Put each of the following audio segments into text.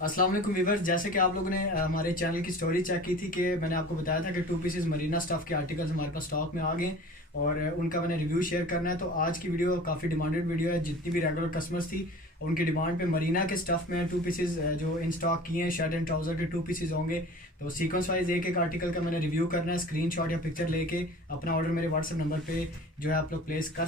अस्सलाम वालेकुम व्यूअर्स। जैसे कि आप लोगों ने हमारे चैनल की स्टोरी चेक की थी कि मैंने आपको बताया था कि टू पीसेस मरीना स्टफ़ के आर्टिकल्स हमारे पास स्टॉक में आ गए और उनका मैंने रिव्यू शेयर करना है। तो आज की वीडियो काफ़ी डिमांडेड वीडियो है। जितनी भी रेगुलर कस्टमर्स थी उनकी डिमांड पे मरीना के स्टफ़ में टू पीसेस जो इन स्टॉक किए हैं, शर्ट एंड ट्राउज़र के टू पीसेस होंगे। तो सीक्वेंस वाइज एक एक आर्टिकल का मैंने रिव्यू करना है। स्क्रीनशॉट या पिक्चर लेके अपना ऑर्डर मेरे व्हाट्सएप नंबर पे जो है आप लोग प्लेस कर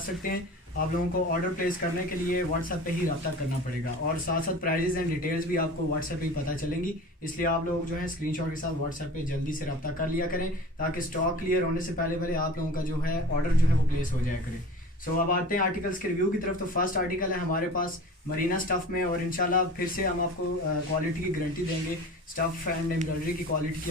सकते हैं। आप लोगों को ऑर्डर प्लेस करने के लिए व्हाट्सएप पे ही रब्ता करना पड़ेगा और साथ साथ प्राइजेस एंड डिटेल्स भी आपको व्हाट्सएप पे ही पता चलेंगी। इसलिए आप लोग जो है स्क्रीनशॉट के साथ व्हाट्सएप पे जल्दी से रब्ता कर लिया करें ताकि स्टॉक क्लियर होने से पहले पहले आप लोगों का जो है ऑर्डर जो है वो प्लेस हो जाया करे। सो अब आते हैं आर्टिकल्स के रिव्यू की तरफ। तो फर्स्ट आर्टिकल है हमारे पास मरीना स्टफ़ में और इंशाल्लाह फिर से हम आपको क्वालिटी की गारंटी देंगे। स्टफ़ एंड एम्ब्रॉयडरी की क्वालिटी की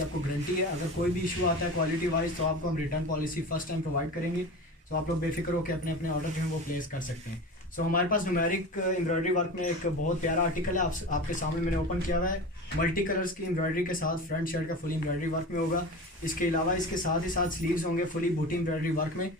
आपको गारंटी है। अगर कोई भी इशू आता है क्वालिटी वाइज तो आपको हम return policy first time provide करेंगे। सो आप लोग बेफिक्र होकर अपने अपने ऑर्डर जो है वो प्लेस कर सकते हैं। सो हमारे पास न्यूमेरिक एम्ब्रॉयडरी वर्क में एक बहुत प्यारा आर्टिकल है। आपके सामने मैंने ओपन किया हुआ है। मल्टी कलर्स की एम्ब्रॉयडरी के साथ फ्रंट शर्ट का फुल एम्ब्रॉयडरी वर्क में होगा। इसके अलावा इसके साथ ही साथ स्लीव्स होंगे फुली बूटी एम्ब्रॉयडरी वर्क में,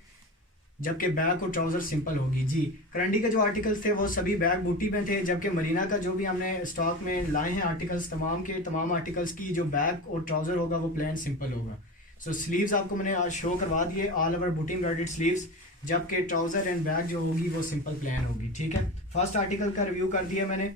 जबकि बैक और ट्राउज़र सिंपल होगी। जी, करंडी के जो आर्टिकल्स थे वो सभी बैक बूटी में थे, जबकि मरीना का जो भी हमने स्टॉक में लाए हैं आर्टिकल्स, तमाम के तमाम आर्टिकल्स की जो बैक और ट्राउज़र होगा वो प्लेन सिंपल होगा। सो स्लीव्स आपको मैंने आज शो करवा दिए, ऑल ओवर बूटी एम्ब्रॉयडर्ड स्लीव्स, जबकि ट्राउज़र एंड बैक जो होगी वो सिंपल प्लेन होगी। ठीक है, फर्स्ट आर्टिकल का रिव्यू कर दिया मैंने।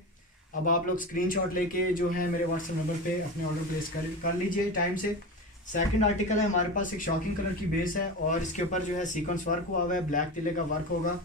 अब आप लोग स्क्रीनशॉट लेके जो है मेरे व्हाट्सएप नंबर पे अपने ऑर्डर प्लेस कर लीजिए टाइम से। सेकंड आर्टिकल है हमारे पास, एक शॉकिंग कलर की बेस है और इसके ऊपर जो है सीक्वेंस वर्क हुआ है, ब्लैक तिले का वर्क होगा।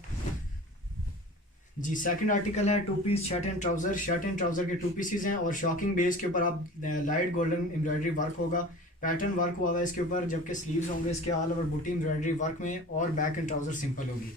जी, सेकंड आर्टिकल है two piece shirt and trouser. Shirt and trouser के टू पीसेस हैं और शॉकिंग बेस के ऊपर आप लाइट गोल्डन एम्ब्रॉयडरी वर्क होगा, पैटर्न वर्क हुआ है इसके ऊपर, जबकि स्लीव्स होंगे इसके ऑल ओवर बूटी एम्ब्रॉयडरी वर्क में और बैक एंड ट्राउज़र सिंपल होगी।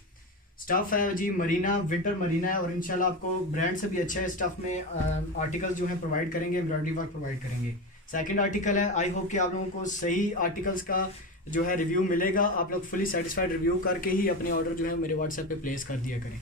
स्टफ़ है जी मरीना, विंटर मरीना है और इंशाल्लाह आपको ब्रांड से भी अच्छा है स्टफ़ में आर्टिकल जो है प्रोवाइड करेंगे, एम्ब्रॉयडरी वर्क प्रोवाइड करेंगे। सेकंड आर्टिकल है, आई होप कि आप लोगों को सही आर्टिकल्स का जो है रिव्यू मिलेगा। आप लोग फुली सेटिस्फाइड रिव्यू करके ही अपने ऑर्डर जो है मेरे व्हाट्सएप पे प्लेस कर दिया करें।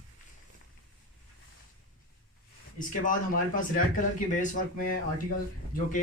इसके बाद हमारे पास रेड कलर की बेस वर्क में आर्टिकल, जो कि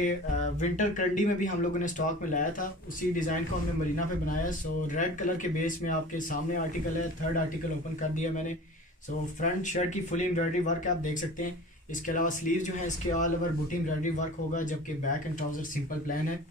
विंटर करंडी में भी हम लोगों ने स्टॉक में लाया था, उसी डिज़ाइन को हमने मरीना पे बनाया है। सो रेड कलर के बेस में आपके सामने आर्टिकल है। थर्ड आर्टिकल ओपन कर दिया मैंने। सो फ्रंट शर्ट की फुली एम्ब्रॉयडरी वर्क आप देख सकते हैं। इसके अलावा स्लीव जो है इसके ऑल ओवर बूटी एम्ब्रॉयडरी वर्क होगा, जबकि back and trouser simple plan है।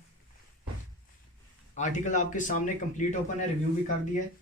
आर्टिकल आपके सामने कंप्लीट ओपन है, रिव्यू भी कर दिया है।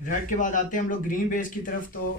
रेड के बाद आते हैं हम लोग ग्रीन बेस की तरफ। तो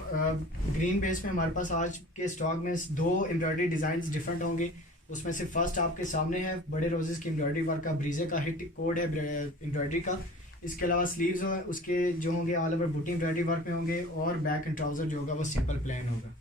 ग्रीन बेस में हमारे पास आज के स्टॉक में दो एम्ब्रॉयडरी डिज़ाइन डिफरेंट होंगे। उसमें से फर्स्ट आपके सामने है बड़े रोजेस की एम्ब्रॉयडरी वर्क का, ब्रीजे का हिट कोड है एम्ब्रॉयडरी का। इसके अलावा स्लीव्स उसके जो होंगे ऑल ओवर बूटी एम्ब्रॉयडरी वर्क में होंगे और बैक एंड ट्राउज़र जो होगा वो सिंपल प्लेन होगा।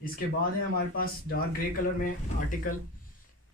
इसके बाद है हमारे पास डार्क ग्रे कलर में आर्टिकल,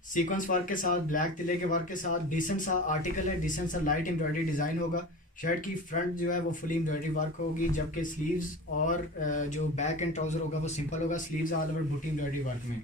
सीक्वेंस वर्क के साथ, ब्लैक तिले के वर्क के साथ, डिसेंट सा आर्टिकल है, डिसेंट सा लाइट एम्ब्रॉयडरी डिज़ाइन होगा। शर्ट की फ्रंट जो है वो फुली एम्ब्रॉयडरी वर्क होगी, जबकि स्लीव्स और जो बैक एंड ट्राउज़र होगा वो सिंपल होगा। स्लीव्स ऑल ओवर बूटी एम्ब्रॉयडरी वर्क में,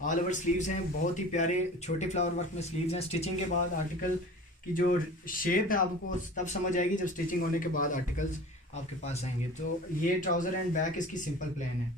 ऑल ओवर स्लीव्स हैं, बहुत ही प्यारे छोटे फ्लावर वर्क में स्लीव्स हैं। स्टिचिंग के बाद आर्टिकल की जो शेप है आपको तब समझ आएगी जब स्टिचिंग होने के बाद आर्टिकल्स आपके पास आएंगे। तो ये ट्राउज़र एंड बैक इसकी सिंपल प्लान है।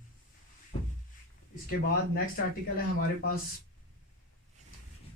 इसके बाद नेक्स्ट आर्टिकल है हमारे पास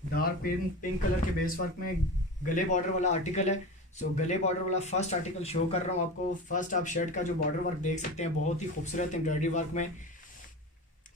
डार्क पिंक कलर के बेस वर्क में गले बॉर्डर वाला आर्टिकल है। सो गले बॉर्डर वाला फर्स्ट आर्टिकल शो कर रहा हूँ आपको। फर्स्ट आप शर्ट का जो बॉर्डर वर्क देख सकते हैं, बहुत ही खूबसूरत एम्ब्रॉयडरी वर्क में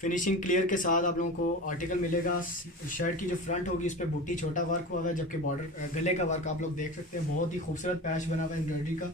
फिनिशिंग क्लियर के साथ आप लोगों को आर्टिकल मिलेगा। शर्ट की जो फ्रंट होगी इस पर बूटी छोटा वर्क हुआ है, जबकि बॉर्डर गले का वर्क आप लोग देख सकते हैं, बहुत ही खूबसूरत पैच बना हुआ है एम्ब्रॉयडरी का।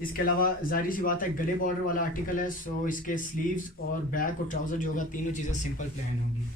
इसके अलावा जाहिर सी बात है गले बॉर्डर वाला आर्टिकल है, सो इसके स्लीव्स और बैक और ट्राउज़र जो होगा तीनों चीज़ें सिंपल प्लेन होगी।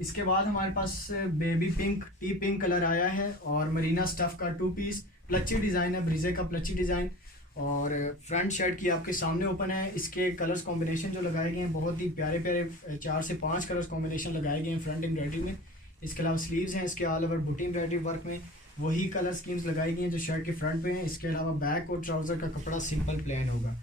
इसके बाद हमारे पास baby pink tea pink colour आया है और मरीना स्टफ़ का टू पीस प्लची डिज़ाइन है, ब्रीजे का प्लची डिज़ाइन, और फ्रंट शर्ट की आपके सामने ओपन है। इसके कलर्स कॉम्बिनेशन जो लगाए गए हैं बहुत ही प्यारे प्यारे 4 से 5 कलर्स कॉम्बिनेशन लगाए गए हैं फ्रंट एम्ब्रॉयडरी में। इसके अलावा स्लीव्स हैं इसके ऑल ओवर बूटी एम्ब्रॉयडरी वर्क में, वही कलर स्कीम्स लगाई गई हैं जो शर्ट के फ्रंट पे हैं। इसके अलावा बैक और ट्राउज़र का कपड़ा सिंपल प्लेन होगा।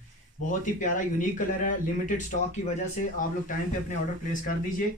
बहुत ही प्यारा यूनिक कलर है। लिमिटेड स्टॉक की वजह से आप लोग टाइम पे अपने ऑर्डर प्लेस कर दीजिए।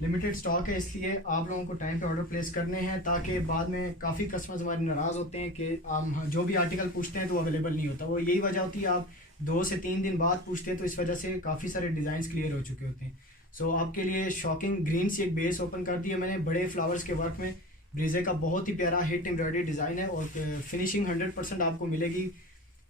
लिमिटेड स्टॉक है इसलिए आप लोगों को टाइम पे ऑर्डर प्लेस करने हैं, ताकि बाद में काफ़ी कस्टमर्स हमारे नाराज़ होते हैं कि हम जो भी आर्टिकल पूछते हैं तो अवेलेबल नहीं होता। वो यही वजह होती है, आप 2 से 3 दिन बाद पूछते हैं, तो इस वजह से काफ़ी सारे डिज़ाइन क्लियर हो चुके होते हैं। सो आपके लिए शॉकिंग ग्रीन से एक बेस ओपन कर दिया मैंने बड़े फ्लावर्स के वर्क में। ब्रीजे का बहुत ही प्यारा हिट एम्ब्रॉयडरी डिज़ाइन है और फिनिशिंग 100% आपको मिलेगी।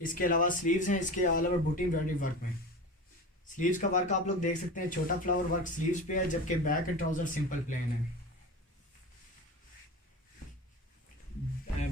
इसके अलावा स्लीव्स हैं इसके ऑल ओवर बूटी एम्ब्रॉयडरी वर्क में। स्लीव्स का वर्क आप लोग देख सकते हैं, छोटा फ्लावर वर्क स्लीव्स पे है, जबकि back and trouser simple plain है।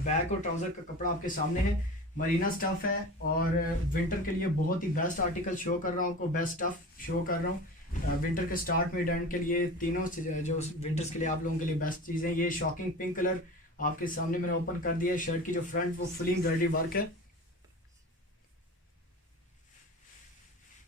बैक और ट्राउज़र का कपड़ा आपके सामने है, मरीना स्टफ़ है और विंटर के लिए बहुत ही बेस्ट आर्टिकल शो कर रहा हूँ, आपको बेस्ट स्टफ़ शो कर रहा हूँ। विंटर के स्टार्ट मिड एंड के लिए तीनों जो विंटर्स के लिए आप लोगों के लिए बेस्ट चीज़ें। ये शॉकिंग पिंक कलर आपके सामने मैंने ओपन कर दिया है। शर्ट की जो फ्रंट वो फुली एम्ब्रॉयडरी वर्क है,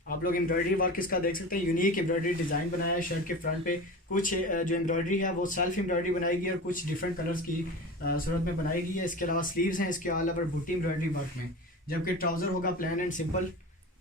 आप लोग एम्ब्रॉयडरी वर्क इसका देख सकते हैं, यूनिक एम्ब्रॉयडरी डिज़ाइन बनाया है शर्ट के फ्रंट पे। कुछ जो एम्ब्रॉयडरी है वो सेल्फ एम्ब्रॉयडरी बनाएगी और कुछ डिफरेंट कलर्स की सूरत में बनाएगी है। इसके अलावा स्लीव्स हैं इसके ऑल ओवर बूटी एम्ब्रॉयडरी वर्क में, जबकि ट्राउज़र होगा प्लेन एंड सिंपल।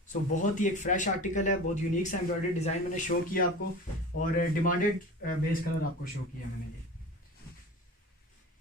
सो बहुत ही एक फ्रेश आर्टिकल है, बहुत यूनिक सा एम्ब्रॉयडरी डिज़ाइन मैंने शो किया आपको और डिमांडेड बेस कलर आपको शो किया मैंने ये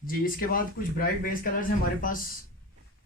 जी। इसके बाद कुछ ब्राइट बेस कलर्स हैं हमारे पास।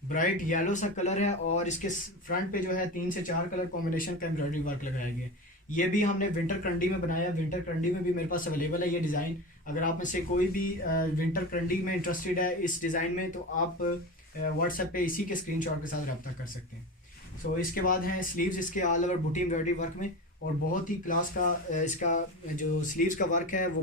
ब्राइट येलो सा कलर है और इसके फ्रंट पे जो है 3 से 4 कलर कॉम्बिनेशन का एम्ब्रॉयडरी वर्क लगाया गया है। ये भी हमने विंटर करंडी में बनाया है, विंटर करंडी में भी मेरे पास अवेलेबल है ये डिज़ाइन। अगर आप में से कोई भी विंटर करंडी में इंटरेस्टेड है इस डिज़ाइन में, तो आप व्हाट्सएप पे इसी के स्क्रीनशॉट के साथ रब्ता कर सकते हैं। सो इसके बाद हैं स्लीव्स इसके ऑल ओवर बूटी एम्ब्रॉयडरी वर्क में और बहुत ही क्लास का इसका जो स्लीव्स का वर्क है वो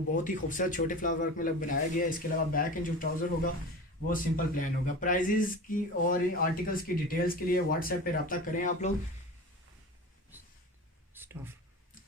बहुत ही खूबसूरत छोटे फ्लावर वर्क में बनाया गया है। इसके अलावा बैक एंड जो ट्राउज़र होगा वो सिंपल प्लान होगा। प्राइजेस की और आर्टिकल्स की डिटेल्स के लिए व्हाट्सएप पे रब्ता करें आप लोग। स्टफ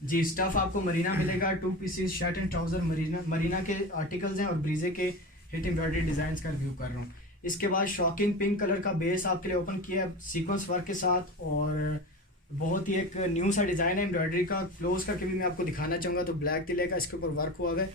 जी, स्टफ आपको मरीना मिलेगा, 2 pieces shirt and trouser Marina के आर्टिकल्स हैं और ब्रीजे के हिट एम्ब्रॉयडरी डिज़ाइन का रिव्यू कर रहा हूँ। इसके बाद शॉकिंग पिंक कलर का बेस आपके लिए ओपन किया है सीक्वेंस वर्क के साथ और बहुत ही एक न्यू सा डिज़ाइन है एम्ब्रॉयडरी का। क्लोज करके भी मैं आपको दिखाना चाहूँगा तो ब्लैक तिले का इसके ऊपर वर्क हुआ है।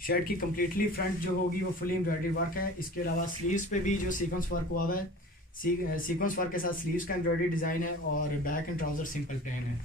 शर्ट की कम्प्लीटली फ्रंट जो होगी वो फुली एम्ब्रॉयडरी वर्क है। इसके अलावा स्लीव्स पे भी जो सीक्वेंस वर्क हुआ है, सीक्वेंस वर्क के साथ स्लीव्स का एम्ब्रॉयडरी डिज़ाइन है और back and trouser simple plain है।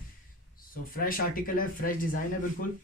सो फ्रेश आर्टिकल है, फ्रेश डिज़ाइन है बिल्कुल।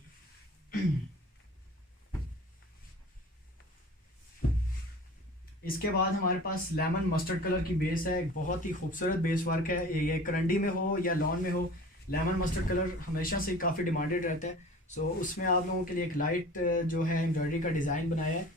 इसके बाद हमारे पास लेमन मस्टर्ड कलर की बेस है, एक बहुत ही खूबसूरत बेस वर्क है। ये करंडी में हो या लॉन में हो, लेमन मस्टर्ड कलर हमेशा से काफ़ी डिमांडेड रहता है। सो उसमें आप लोगों के लिए एक लाइट जो है एम्ब्रॉयडरी का डिज़ाइन बनाया है।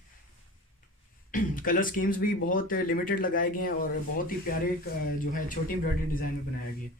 कलर स्कीम्स भी बहुत लिमिटेड लगाए गए हैं और बहुत ही प्यारे जो है छोटी एम्ब्रॉयडरी डिज़ाइन में बनाया गया है।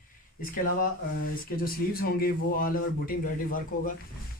इसके अलावा इसके जो स्लीव्स होंगे वो ऑल ओवर बूटी एम्ब्रॉयडरी वर्क होगा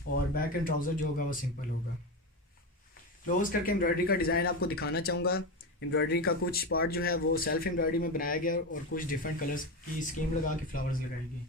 और बैक एंड ट्राउज़र जो होगा वो सिंपल होगा। क्लोज करके एम्ब्रॉयडरी का डिज़ाइन आपको दिखाना चाहूँगा। एम्ब्रॉयडरी का कुछ पार्ट जो है वो सेल्फ एम्ब्रॉयडरी में बनाया गया और कुछ डिफरेंट कलर्स की स्कीम लगा के फ्लावर्स लगाए गए।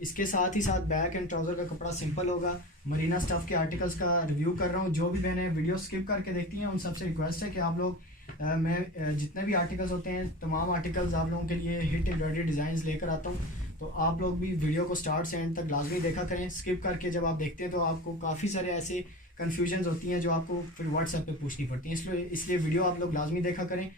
इसके साथ ही साथ बैक एंड ट्राउज़र का कपड़ा सिंपल होगा। मरीना स्टफ़ के आर्टिकल्स का रिव्यू कर रहा हूँ। जो भी मैंने वीडियो स्किप करके देखती हैं उन सबसे रिक्वेस्ट है कि आप लोग मैं जितने भी आर्टिकल्स होते हैं तमाम आर्टिकल्स आप लोगों के लिए हिट एम्ब्रॉयडरी डिज़ाइंस लेकर आता हूँ, तो आप लोग भी वीडियो को स्टार्ट से एंड तक लाजमी देखा करें। स्किप करके जब आप देखते हैं तो आपको काफ़ी सारे ऐसे कन्फ्यूजन्स होती हैं जो आपको फिर व्हाट्सएप पे पूछनी पड़ती हैं, इसलिए वीडियो आप लोग लाजमी देखा करें।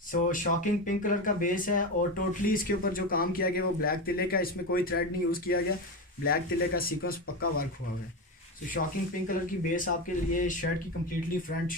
सो शॉकिंग पिंक कलर का बेस है और टोटली इसके ऊपर जो काम किया गया वो ब्लैक तिले का, इसमें कोई थ्रेड नहीं यूज़ किया गया, ब्लैक तिले का सीक्वेंस पक्का वर्क हुआ है। सो शॉकिंग पिंक कलर की बेस आपके लिए शर्ट की कम्प्लीटली फ्रंट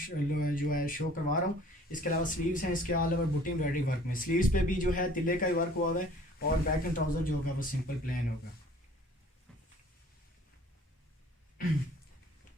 जो है शो करवा रहा हूँ। इसके अलावा स्लीव्स हैं इसके ऑल ओवर बूटी एम्ब्रॉयडरी वर्क में, स्लीव्स पे भी जो है तिले का ही वर्क हुआ है और बैक एंड ट्राउज़र जो होगा वो सिंपल प्लेन होगा।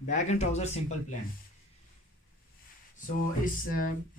Back and trouser simple plain. So इस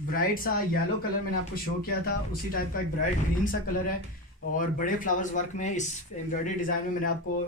ब्राइट सा येलो कलर मैंने आपको शो किया था, उसी टाइप का एक ब्राइट ग्रीन सा कलर है और बड़े फ्लावर्स वर्क में इस एम्ब्रॉयडरी डिज़ाइन में मैंने आपको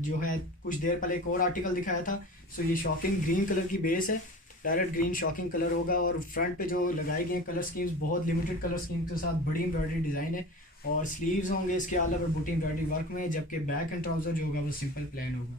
जो है कुछ देर पहले एक और आर्टिकल दिखाया था। सो ये शॉकिंग ग्रीन कलर की बेस है, डायरेक्ट ग्रीन शॉकिंग कलर होगा और फ्रंट पे जो लगाए गए कलर स्कीम्स बहुत लिमिटेड कलर स्कीम के साथ बड़ी एम्ब्रॉयडरी डिज़ाइन है और स्लीव्स होंगे इसके ऑल ओवर बूटी एम्ब्रॉयडरी वर्क में, जबकि बैक एंड ट्राउज़र जो होगा वो सिंपल प्लेन होगा।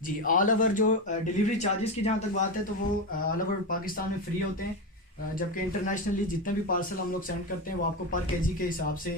जी, ऑल ओवर जो डिलीवरी चार्जेस की जहाँ तक बात है तो वो ऑल ओवर पाकिस्तान में फ्री होते हैं, जबकि इंटरनेशनली जितने भी पार्सल हम लोग सेंड करते हैं वो आपको पर केजी के हिसाब से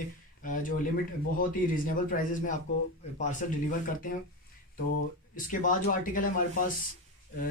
जो लिमिट बहुत ही रीज़नेबल प्राइजेस में आपको पार्सल डिलीवर करते हैं। तो इसके बाद जो आर्टिकल है हमारे पास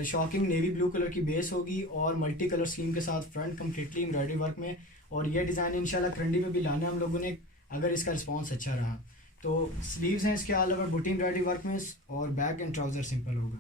शॉकिंग नेवी ब्लू कलर की बेस होगी और मल्टी कलर स्कीम के साथ फ्रंट कम्प्लीटली एम्ब्रॉयडरी वर्क में, और ये डिज़ाइन इंशाल्लाह करंडी में भी लाना है हम लोगों ने अगर इसका रिस्पॉन्स अच्छा रहा। तो स्लीव्स हैं इसके ऑल ओवर बूटी एम्ब्रॉयडरी वर्क में और बैक एंड ट्राउज़र सिंपल होगा।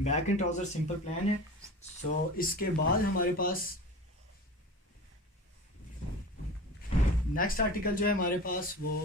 Back and trouser simple plan है। सो इसके बाद हमारे पास नेक्स्ट आर्टिकल जो है हमारे पास वो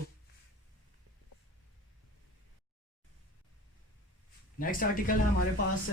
नेक्स्ट आर्टिकल है हमारे पास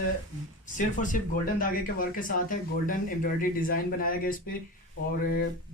सिर्फ और सिर्फ गोल्डन धागे के वर्क के साथ है। गोल्डन एम्ब्रॉयडरी डिज़ाइन बनाया गया इस पे, और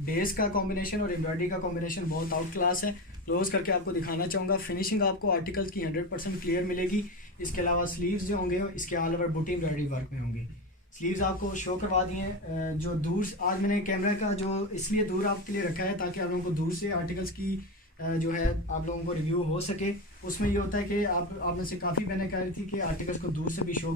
बेस का कॉम्बिनेशन और एम्ब्रॉयडरी का कॉम्बिनेशन बहुत आउट क्लास है। क्लोज करके आपको दिखाना चाहूँगा। फिनिशिंग आपको आर्टिकल्स की 100% क्लियर मिलेगी। इसके अलावा स्लीव्स जो होंगे इसके ऑल ओवर बूटी एम्ब्रॉयडरी वर्क में होंगे। स्लीव्स आपको शो करवा दिए। जो दूर आज मैंने कैमरा का जो इसलिए दूर आपके लिए रखा है ताकि आप लोगों को दूर से आर्टिकल्स की जो है आप लोगों को रिव्यू हो सके। उसमें ये होता है कि आप में से काफ़ी मैंने कह रही थी कि आर्टिकल्स को दूर से भी शो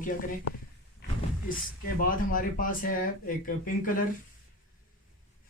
किया करें। इसके बाद हमारे पास है एक पिंक कलर,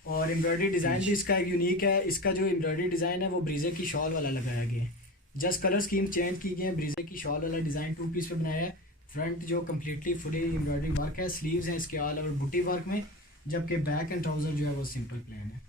और एम्ब्रॉयडरी डिज़ाइन भी इसका एक यूनिक है। इसका जो एम्ब्रॉयडरी डिज़ाइन है वो ब्रीजे की शॉल वाला लगाया गया है। जस्ट कलर स्कीम चेंज की गई है। ब्रीजे की शॉल वाला डिज़ाइन 2 पीस पे बनाया है। फ्रंट जो कम्प्लीटली फुली एम्ब्रॉयडरी वर्क है। स्लीव्स हैं इसके ऑल ओवर बूटी वर्क में, जबकि बैक एंड ट्राउज़र जो है वो सिंपल प्लेन है।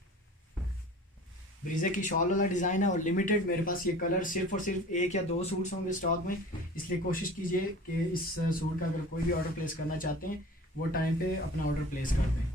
ब्रीजे की शॉल वाला डिज़ाइन है और लिमिटेड मेरे पास ये कलर सिर्फ और सिर्फ 1 या 2 सूट्स होंगे स्टॉक में। इसलिए कोशिश कीजिए कि इस सूट का अगर कोई भी ऑर्डर प्लेस करना चाहते हैं वो टाइम पे अपना ऑर्डर प्लेस कर दें।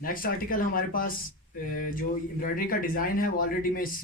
नेक्स्ट आर्टिकल हमारे पास जो एम्ब्रॉयडरी का डिज़ाइन है वो ऑलरेडी मैं इस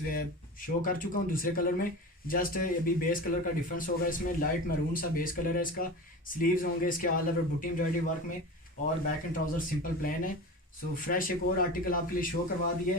शो कर चुका हूँ दूसरे कलर में। जस्ट अभी बेस कलर का डिफरेंस होगा। इसमें लाइट मैरून सा बेस कलर है इसका। स्लीव्स होंगे इसके ऑल ओवर बूटी एम्ब्रॉयडरी वर्क में, और back and trouser simple plain है। सो फ्रेश एक और आर्टिकल आपके लिए शो करवा दिए।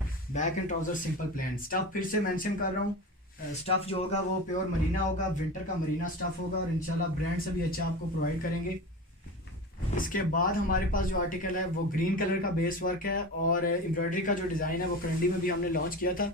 Back and trouser simple plane. Stuff फिर से मेंशन कर रहा हूँ, स्टफ़ जो होगा वो प्योर मरीना होगा, विंटर का मरीना स्टफ़ होगा, और इंशाल्लाह ब्रांड से भी अच्छा आपको प्रोवाइड करेंगे। इसके बाद हमारे पास जो आर्टिकल है वो ग्रीन कलर का बेस वर्क है, और एम्ब्रॉयडरी का जो डिज़ाइन है वो करंडी में भी हमने लॉन्च किया था।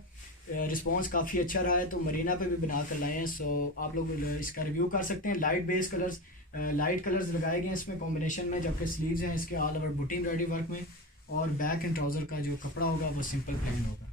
रिस्पांस काफ़ी अच्छा रहा है, तो मरीना पे भी बना कर लाए हैं। सो आप लोग इसका रिव्यू कर सकते हैं। Light base colours, light colours लगाए गए हैं इसमें कॉम्बिनेशन में, जबकि स्लीव्स हैं इसके ऑल ओवर बूटी एम्ब्रॉयडरी वर्क में, और बैक एंड ट्राउज़र का जो कपड़ा होगा वो सिंपल प्लेन होगा।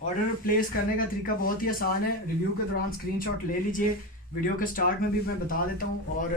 ऑर्डर प्लेस करने का तरीका बहुत ही आसान है। रिव्यू के दौरान स्क्रीनशॉट ले लीजिए। वीडियो के स्टार्ट में भी मैं बता देता हूँ, और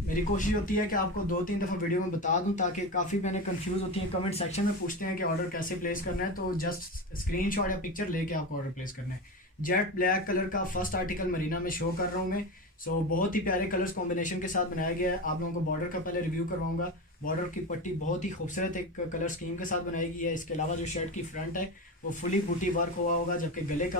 मेरी कोशिश होती है कि आपको 2-3 दफ़ा वीडियो में बता दूं, ताकि काफ़ी मैंने कंफ्यूज होती हैं। कमेंट सेक्शन में पूछते हैं कि ऑर्डर कैसे प्लेस करना है, तो जस्ट स्क्रीनशॉट या पिक्चर लेके आपको ऑर्डर प्लेस करना है। जेट ब्लैक कलर का फर्स्ट आर्टिकल मरीना में शो कर रहा हूँ मैं। सो बहुत ही प्यारे कलर्स कॉम्बिनेशन के साथ बनाया गया है। आप लोगों को बॉर्डर का पहले रिव्यू करवाऊंगा। बॉर्डर की पट्टी बहुत ही खूबसूरत एक कलर स्कीम के साथ बनाई गई है। इसके अलावा जो शर्ट की फ्रंट है वो फुली बूटी वर्क हुआ होगा, जबकि गले का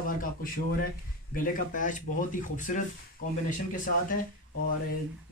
वर्क आपको शो हो रहा है। गले का पैच बहुत ही खूबसूरत कॉम्बिनेशन के साथ है, और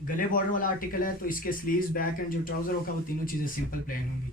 गले बॉर्डर वाला आर्टिकल है, तो इसके स्लीव्स, बैक एंड जो ट्राउज़र होगा वो तीनों चीज़ें सिंपल प्लेन होंगी।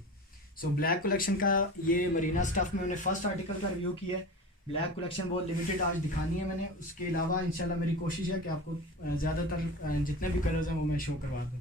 सो ब्लैक कलेक्शन का ये मरीना स्टफ़ में मैंने फर्स्ट आर्टिकल का रिव्यू किया है। ब्लैक कलेक्शन बहुत लिमिटेड आज दिखानी है मैंने। उसके अलावा इंशाल्लाह मेरी कोशिश है कि आपको ज़्यादातर जितने भी कलर्स हैं वो मैं शो करवा दूँ।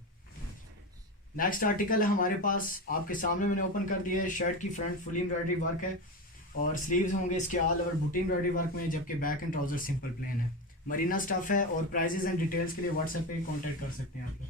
नेक्स्ट आर्टिकल है हमारे पास, आपके सामने मैंने ओपन कर दिया है। शर्ट की फ्रंट फुली एम्ब्रॉयडरी वर्क है, और स्लीव्स होंगे इसके ऑल ओवर बूटी एम्ब्रॉयडरी वर्क में, जबकि back and trouser simple plain है। मरीना स्टफ़ है, और प्राइजेस एंड डिटेल्स के लिए व्हाट्सएप पे कांटेक्ट कर सकते हैं आप लोग।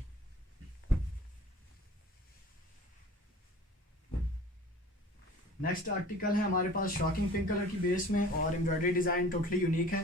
नेक्स्ट आर्टिकल है हमारे पास शॉकिंग पिंक कलर की बेस में, और एम्ब्रॉयडरी डिज़ाइन टोटली यूनिक है।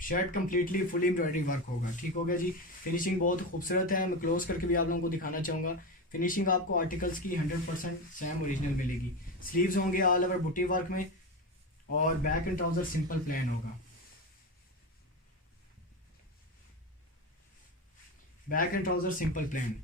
Shirt completely fully embroidery work होगा। ठीक हो गया जी। फिनिशिंग बहुत खूबसूरत है। मैं क्लोज करके भी आप लोगों को दिखाना चाहूँगा। फिनिशिंग आपको आर्टिकल्स की 100% सेम ओरिजिनल मिलेगी। स्लीव्स होंगे ऑल ओवर बूटी वर्क में, और back and trouser simple plain होगा। Back and trouser simple plain.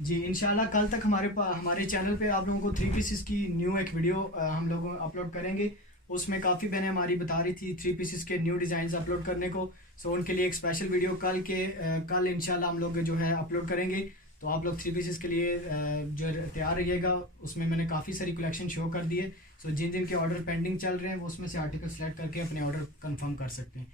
जी इंशाल्लाह कल तक हमारे चैनल पे आप लोगों को 3 पीसेस की न्यू एक वीडियो हम लोग अपलोड करेंगे। उसमें काफ़ी बहनें हमारी बता रही थी 3 पीसेस के न्यू डिज़ाइन अपलोड करने को। सो उनके लिए एक स्पेशल वीडियो कल इंशाल्लाह हम लोग जो है अपलोड करेंगे। तो आप लोग 3 पीसेस के लिए जो तैयार रहिएगा। उसमें मैंने काफ़ी सारी कलेक्शन शो कर दी है। सो जिन जिन के ऑर्डर पेंडिंग चल रहे हैं वो उसमें से आर्टिकल सेलेक्ट करके अपने ऑर्डर कंफर्म कर सकते हैं।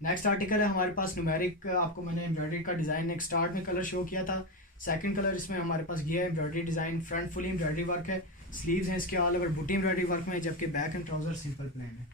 नेक्स्ट आर्टिकल है हमारे पास न्यूमेरिक। आपको मैंने एम्ब्रॉयडरी का डिज़ाइन एक स्टार्ट में कलर शो किया था। सेकंड कलर इसमें हमारे पास ये है embroidery design. Front fully embroidery work है। स्लीव्स हैं इसके ऑल ओवर बूटी एम्ब्रॉयडरी वर्क में, जबकि back and trouser simple plain है।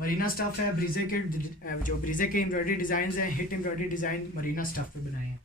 मरीना स्टफ़ है। ब्रीजे के एम्ब्रॉयडरी डिज़ाइन हैं, hit embroidery design Marina stuff पे बनाए हैं।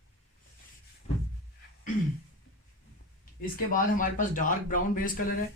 इसके बाद हमारे पास डार्क ब्राउन बेस कलर है,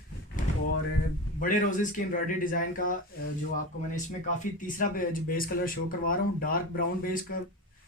और बड़े रोजेस के एम्ब्रॉयडरी डिज़ाइन का जो आपको मैंने इसमें काफ़ी तीसरा बेस कलर शो करवा रहा हूँ। डार्क ब्राउन बेस का,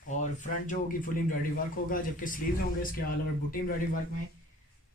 और फ्रंट जो होगी फुल एम्ब्रॉयडरी वर्क होगा, जबकि स्लीव्स होंगे इसके ऑल ओवर बूटी एम्ब्रॉयडरी वर्क में,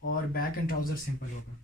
और बैक एंड ट्राउज़र सिंपल होगा।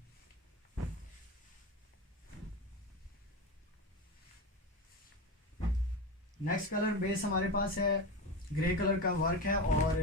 नेक्स्ट कलर बेस हमारे पास है ग्रे कलर का वर्क है। और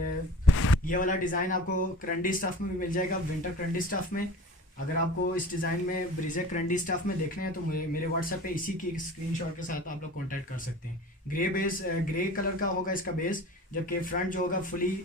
ये वाला डिज़ाइन आपको करंडी स्टफ़ में भी मिल जाएगा, विंटर करंडी स्टफ़ में। अगर आपको इस डिज़ाइन में ब्रीजे करंडी स्टफ़ में देखने हैं तो मेरे व्हाट्सएप पे इसी की स्क्रीनशॉट के साथ आप लोग कांटेक्ट कर सकते हैं। ग्रे कलर का होगा इसका बेस, जबकि फ्रंट जो होगा फुली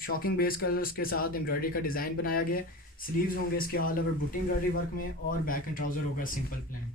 शॉकिंग बेस कलर्स के साथ एम्ब्रॉयडरी का डिज़ाइन बनाया गया है। स्लीव्स होंगे इसके ऑल ओवर बूटी एम्ब्रॉयडरी वर्क में, और बैक एंड ट्राउज़र होगा सिंपल प्लेन।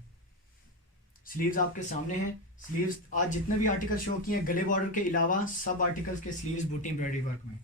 स्लीव्स आपके सामने हैं। स्लीव्स आज जितने भी आर्टिकल शो किए हैं, गले बॉर्डर के अलावा सब आर्टिकल्स के स्लीव्स बूटी एम्ब्रॉयडरी वर्क में।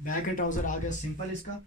बैक एंड ट्राउज़र आ गया सिंपल इसका।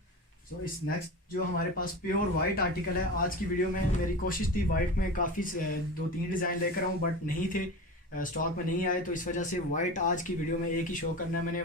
सो इस नेक्स्ट जो हमारे पास प्योर वाइट आर्टिकल है, आज की वीडियो में मेरी कोशिश थी वाइट में काफ़ी 2-3 डिज़ाइन लेकर आऊँ, बट नहीं थे, स्टॉक में नहीं आए, तो इस वजह से वाइट आज की वीडियो में एक ही शो करना है मैंने।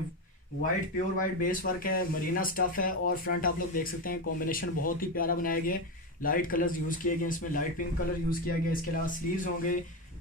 White pure white base work है, मरीना स्टफ़ है, और फ्रंट आप लोग देख सकते हैं कॉम्बिनेशन बहुत ही प्यारा बनाया गया है। लाइट कलर्स यूज़ किए गए, इसमें लाइट पिंक कलर यूज़ किया गया। इसके अलावा स्लीव्स होंगे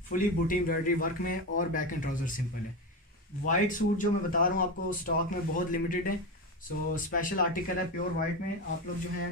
फुली बूटी एम्ब्रॉयडरी वर्क में, और बैक एंड ट्राउज़र सिंपल है। वाइट सूट जो मैं बता रहा हूँ आपको स्टॉक में बहुत लिमिटेड है। सो स्पेशल आर्टिकल है प्योर वाइट में। आप लोग जो है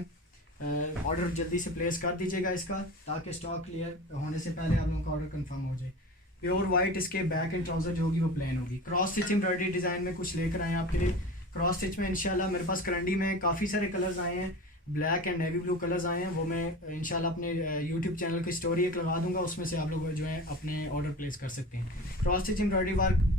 ऑर्डर जल्दी से प्लेस कर दीजिएगा इसका, ताकि स्टॉक क्लियर होने से पहले आप लोगों का ऑर्डर कंफर्म हो जाए। प्योर वाइट, इसके बैक एंड ट्राउज़र जो होगी वो प्लेन होगी। क्रॉस स्टिच एम्ब्रॉयडरी डिज़ाइन में कुछ लेकर आए हैं आपके लिए। क्रॉस स्टिच में इंशाल्लाह मेरे पास करंडी में काफ़ी सारे कलर्स आए हैं, black and navy blue colours आए हैं। वो मैं इंशाल्लाह अपने यूट्यूब चैनल की स्टोरी एक लगा दूंगा, उसमें से आप लोग जो है अपने ऑर्डर प्लेस कर सकते हैं। Cross stitch embroidery work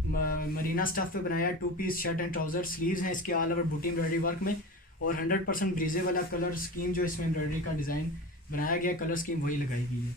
marina stuff पे बनाया है। 2 piece shirt and trouser, sleeves हैं इसके ऑल ओवर बूटी एम्ब्रॉयडरी वर्क में, और 100% ब्रीजे वाला कलर स्कीम जो इसमें एम्ब्रॉयडरी का डिज़ाइन बनाया गया, कलर स्कीम वही लगाई गई है।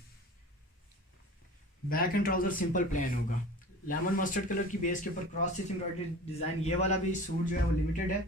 Back and trouser simple plain होगा। लेमन मस्टर्ड कलर की बेस के ऊपर क्रॉस स्टिच एम्ब्रॉयडरी डिज़ाइन। ये वाला भी सूट जो है वो लिमिटेड है।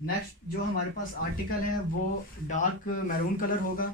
नेक्स्ट जो हमारे पास आर्टिकल है वो डार्क मैरून कलर होगा।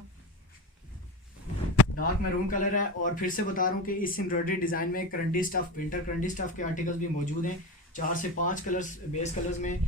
डार्क मैरून कलर है, और फिर से बता रहा हूँ कि इस एम्ब्रॉयडरी डिज़ाइन में करंडी स्टफ़, विंटर करंडी स्टफ़ के आर्टिकल्स भी मौजूद हैं। 4 से 5 कलर्स बेस कलर्स में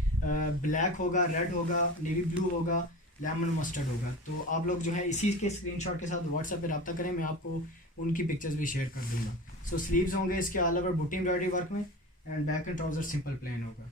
ब्लैक होगा, रेड होगा, नेवी ब्लू होगा, लेमन मस्टर्ड होगा। तो आप लोग जो है इसी के स्क्रीनशॉट के साथ व्हाट्सएप पे रब्ता करें, मैं आपको उनकी पिक्चर्स भी शेयर कर दूंगा। सो स्लीव्स होंगे इसके ऑल ओवर बूटी एम्ब्रॉयडरी वर्क में, and back and trouser simple plain होगा।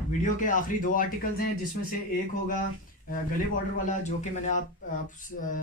वीडियो के आखिरी 2 आर्टिकल्स हैं, जिसमें से एक होगा गले बॉर्डर वाला, जो कि मैंने आप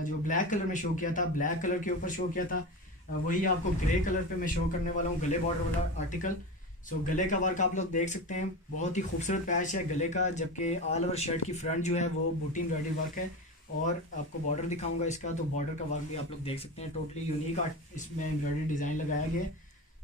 जो ब्लैक कलर में शो किया था, ब्लैक कलर के ऊपर शो किया था, वही आपको ग्रे कलर पे मैं शो करने वाला हूँ, गले बॉर्डर वाला आर्टिकल। सो गले का वर्क आप लोग देख सकते हैं, बहुत ही खूबसूरत पैच है गले का, जबकि ऑल ओवर शर्ट की फ्रंट जो है वो बूटी एम्ब्रॉयडरी वर्क है। और आपको बॉर्डर दिखाऊंगा इसका, तो बॉर्डर का वर्क भी आप लोग देख सकते हैं, टोटली यूनिक इसमें एम्ब्रॉयडरी डिज़ाइन लगाया गया है।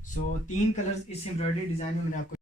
सो 3 कलर्स इस एम्ब्रॉयडरी डिज़ाइन में मैंने आपको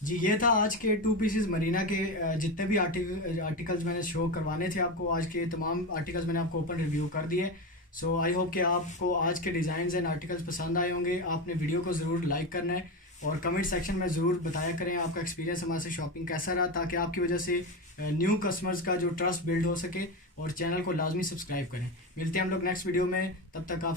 जी, ये था आज के 2 पीसेस मरीना के जितने भी आर्टिकल्स मैंने शो करवाने थे आपको। आज के तमाम आर्टिकल्स मैंने आपको ओपन रिव्यू कर दिए। सो आई होप कि आपको आज के डिज़ाइंस एंड आर्टिकल्स पसंद आए होंगे। आपने वीडियो को ज़रूर लाइक करना है, और कमेंट सेक्शन में ज़रूर बताया करें आपका एक्सपीरियंस हमारे से शॉपिंग कैसा रहा, ताकि आपकी वजह से न्यू कस्टमर्स का जो ट्रस्ट बिल्ड हो सके। और चैनल को लाजमी सब्सक्राइब करें। मिलते हैं हम लोग नेक्स्ट वीडियो में, तब तक आप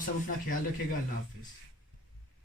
सब अपना ख्याल रखिएगा। अल्लाह हाफिज़।